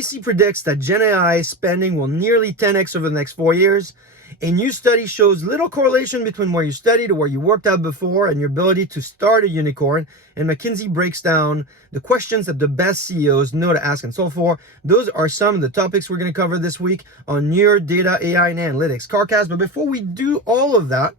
McKinsey predicts that Gen AI spending will nearly 10x over the next 4 years. A new study shows little correlation between where you studied or where you worked out before and your ability to start a unicorn. And McKinsey breaks down the questions that the best CEOs know to ask and solve for. Those are some of the topics we're going to cover this week on your Data, AI, and Analytics Carcast. But before we do all of that,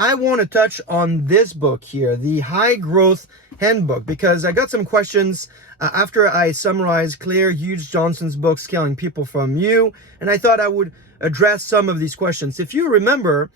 I want to touch on this book here, the High Growth Handbook, because I got some questions after I summarized Claire Hughes Johnson's book, Scaling People from You, and I thought I would address some of these questions. If you remember,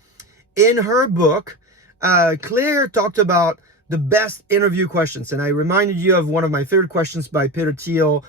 in her book, Claire talked about the best interview questions, and I reminded you of one of my favorite questions by Peter Thiel,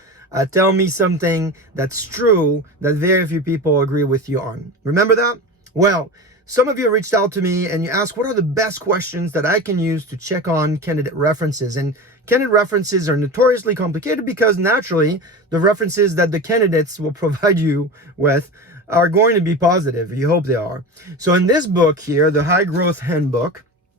tell me something that's true that very few people agree with you on. Remember that? Well, some of you reached out to me and you asked, what are the best questions that I can use to check on candidate references? And candidate references are notoriously complicated because naturally the references that the candidates will provide you with are going to be positive. You hope they are. So in this book here, the High Growth Handbook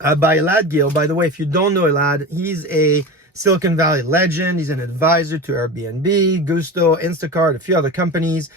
by Elad Gil, by the way, if you don't know Elad, he's a Silicon Valley legend. He's an advisor to Airbnb, Gusto, Instacart, a few other companies.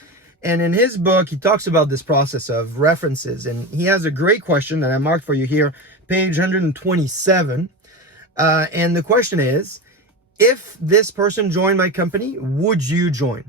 And in his book, he talks about this process of references. And he has a great question that I marked for you here, page 127. And the question is, if this person joined my company, would you join?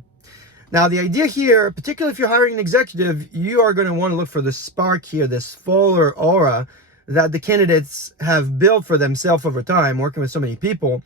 Now, the idea here, particularly if you're hiring an executive, you are going to want to look for the spark here, this fuller aura that the candidates have built for themselves over time, working with so many people.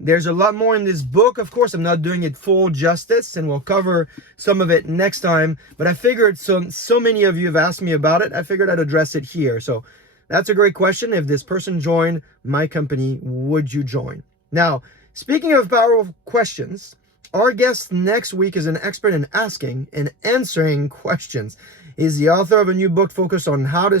There's a lot more in this book. Of course, I'm not doing it full justice, and we'll cover some of it next time. But I figured, so many of you have asked me about it, I figured I'd address it here. So that's a great question. If this person joined my company, would you join? Now, speaking of powerful questions, our guest next week is an expert in asking and answering questions. He's the author of a new book focused on how to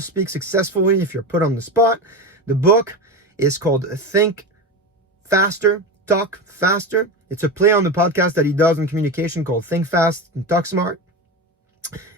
speak successfully if you're put on the spot. The book is called Think Faster, Talk Faster. It's a play on the podcast that he does in communication called Think Fast and Talk Smart.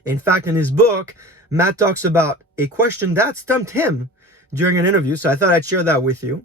In fact, in his book, Matt talks about a question that stumped him during an interview, so I thought I'd share that with you.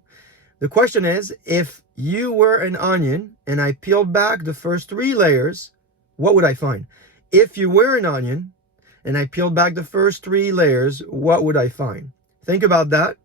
The question is, if you were an onion and I peeled back the first 3 layers, what would I find? If you were an onion and I peeled back the first 3 layers, what would I find? Think about that.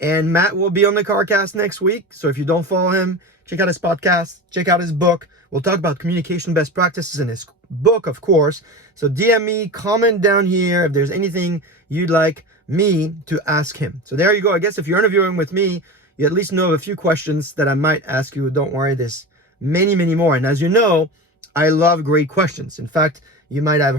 And Matt will be on the Carcast next week. So if you don't follow him, check out his podcast, check out his book. We'll talk about communication best practices in his book, of course. So DM me, comment down here if there's anything you'd like me to ask him. So there you go. I guess if you're interviewing with me, you at least know of a few questions that I might ask you. Don't worry, there's many, many more. And as you know, I love great questions. In fact, you might have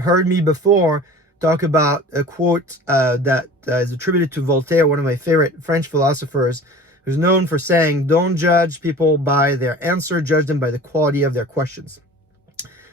heard me before talk about a quote that is attributed to Voltaire, one of my favorite French philosophers, who's known for saying, don't judge people by their answer, judge them by the quality of their questions.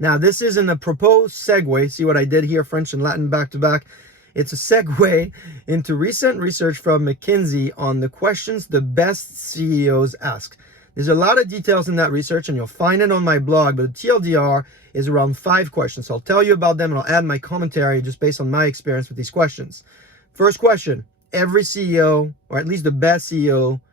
Now, this isn't a proposed segue. See what I did here, French and Latin back to back. It's a segue into recent research from McKinsey on the questions the best CEOs ask. There's a lot of details in that research, and you'll find it on my blog, but the TLDR is around 5 questions. So I'll tell you about them, and I'll add my commentary just based on my experience with these questions. First question, every CEO, or at least the best CEO,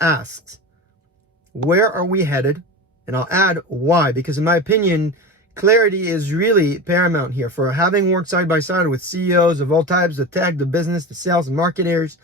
asks, where are we headed? And I'll add why, because in my opinion, clarity is really paramount here. For having worked side by side with CEOs of all types, the tech, the business, the sales, and marketers,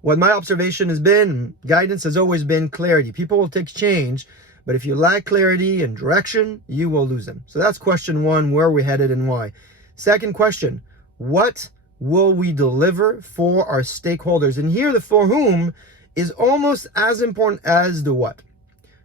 what my observation has been, guidance has always been clarity. People will take change, but if you lack clarity and direction, you will lose them. So that's question 1, where are we headed and why? Second question, what will we deliver for our stakeholders? And here the for whom is almost as important as the what.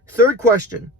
Third question,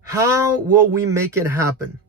how will we make it happen?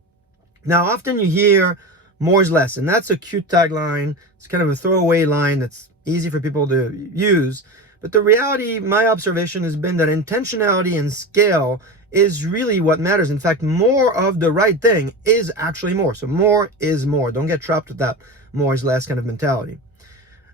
Now, often you hear more is less, and that's a cute tagline. It's kind of a throwaway line that's easy for people to use. But the reality, my observation has been that intentionality and scale is really what matters. In fact, more of the right thing is actually more. So more is more. Don't get trapped with that more is less kind of mentality.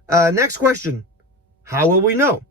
Next question, how will we know?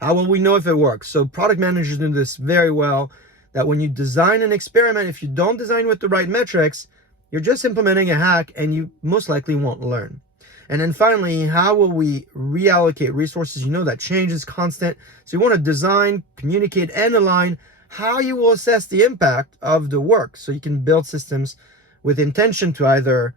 How will we know if it works? So product managers do this very well, that when you design an experiment, if you don't design with the right metrics, you're just implementing a hack and you most likely won't learn. And then finally, how will we reallocate resources? You know that change is constant. So you want to design, communicate, and align how you will assess the impact of the work so you can build systems with intention to either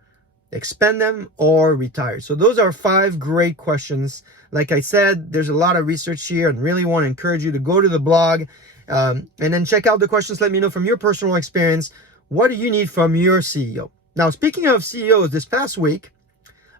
expand them or retire. So those are 5 great questions. Like I said, there's a lot of research here and really want to encourage you to go to the blog and then check out the questions. Let me know from your personal experience, what do you need from your CEO? Now, speaking of CEOs, this past week,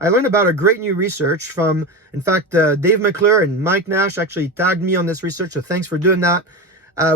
I learned about a great new research from, in fact, Dave McClure and Mike Nash actually tagged me on this research, so thanks for doing that,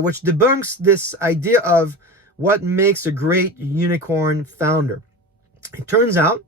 which debunks this idea of what makes a great unicorn founder. It turns out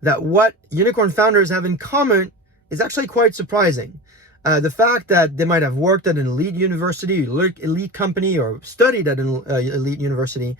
that what unicorn founders have in common is actually quite surprising. The fact that they might have worked at an elite university, elite company, or studied at an elite university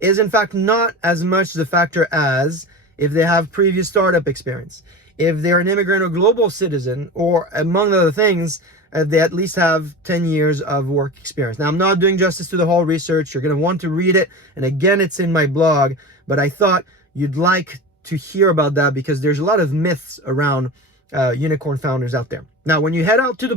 is in fact not as much the factor as if they have previous startup experience, if they're an immigrant or global citizen, or among other things, they at least have 10 years of work experience. Now, I'm not doing justice to the whole research. You're going to want to read it. And again, it's in my blog, but I thought you'd like to hear about that because there's a lot of myths around unicorn founders out there. Now, when you head out to the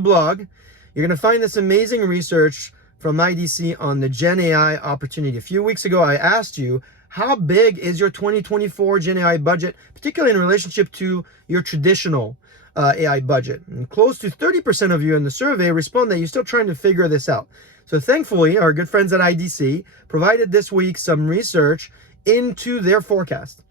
blog, you're going to find this amazing research from IDC on the Gen AI opportunity. A few weeks ago, I asked you, how big is your 2024 Gen AI budget, particularly in relationship to your traditional AI budget? And close to 30% of you in the survey respond that you're still trying to figure this out. So thankfully, our good friends at IDC provided this week some research into their forecast.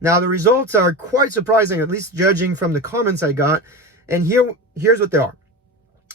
Now, the results are quite surprising, at least judging from the comments I got. And here's what they are.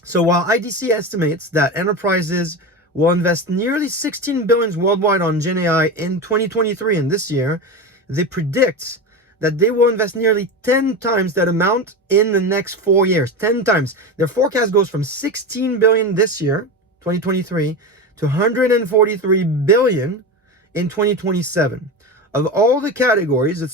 So while IDC estimates that enterprises will invest nearly $16 billion worldwide on Gen AI in 2023 and this year, they predict that they will invest nearly 10 times that amount in the next 4 years. 10 times. Their forecast goes from $16 billion this year, 2023, to $143 billion in 2027. Of all the categories, it's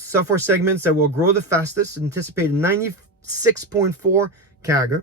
software segments that will grow the fastest, anticipated 96.4 CAGR.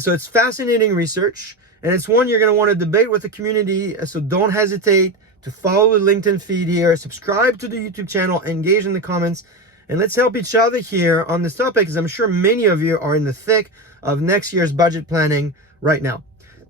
So it's fascinating research, and it's one you're going to want to debate with the community. So don't hesitate to follow the LinkedIn feed here, subscribe to the YouTube channel, engage in the comments, and let's help each other here on this topic, because I'm sure many of you are in the thick of next year's budget planning right now.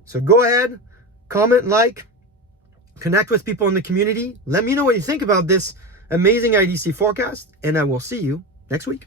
So go ahead, comment, like, connect with people in the community. Let me know what you think about this amazing IDC forecast, and I will see you next week.